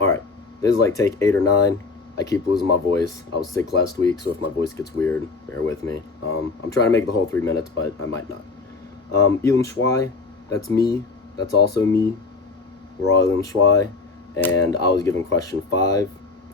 Alright, this is like take 8 or 9. I keep losing my voice. I was sick last week, so if my voice gets weird, bear with me. I'm trying to make the whole 3 minutes, but I might not. Elam Schwey, that's me. That's also me. We're all Elam Schwey. And I was given question 5.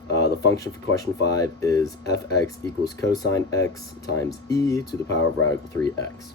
The function for question 5 is fx equals cosine x times e to the power of radical 3x.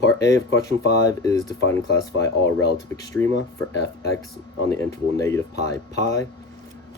Part A of question 5 is define and classify all relative extrema for fx on the interval negative pi pi.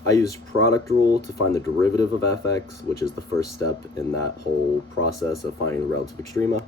I used product rule to find the derivative of fx, which is the first step in that whole process of finding the relative extrema.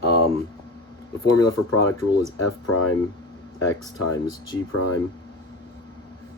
The formula for product rule is f prime x times g prime,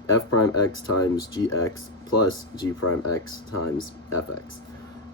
f prime x times gx plus g prime x times fx.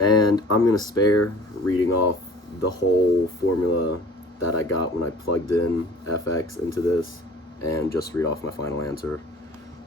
And I'm going to spare reading off the whole formula that I got when I plugged in fx into this and just read off my final answer,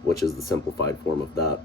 which is the simplified form of that.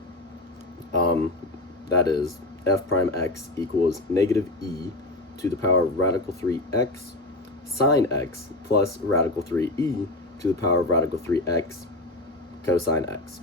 That is f prime x equals negative e to the power of radical 3x sine x plus radical 3e to the power of radical 3x cosine x.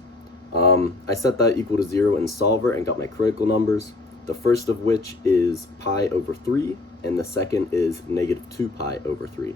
I set that equal to 0 in solver and got my critical numbers, the first of which is pi over 3, and the second is negative 2 pi over 3.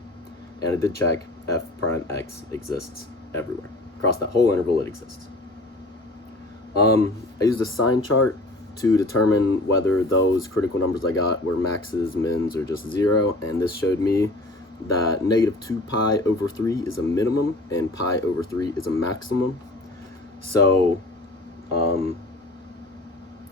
And I did check, f prime x exists everywhere. Across that whole interval it exists. I used a sign chart to determine whether those critical numbers I got were maxes, mins, or just 0, and this showed me that negative 2 pi over 3 is a minimum and pi over 3 is a maximum. So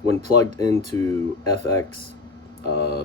when plugged into fx,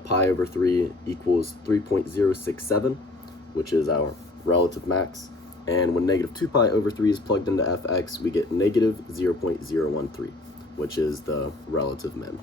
pi over 3 equals 3.067, which is our relative max. And when negative 2 pi over 3 is plugged into fx, we get negative 0.013, which is the relative min.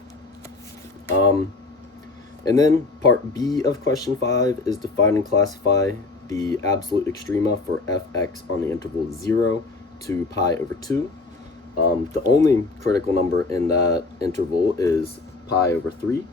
And then part B of question 5 is define and classify the absolute extrema for fx on the interval 0 to pi over 2. The only critical number in that interval is pi over 3,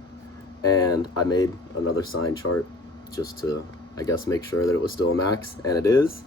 and I made another sign chart just to, I guess, make sure that it was still a max, and it is.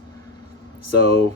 So,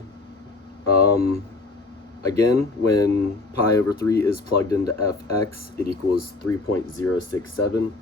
again, when pi over 3 is plugged into fx, it equals 3.067,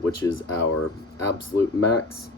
which is our absolute max.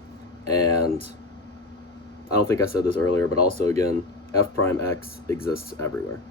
And I don't think I said this earlier, but also again, f prime x exists everywhere.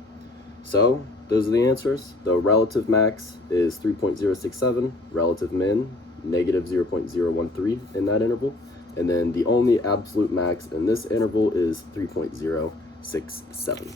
So those are the answers. The relative max is 3.067, relative min negative 0.013 in that interval, and then the only absolute max in this interval is 3.067.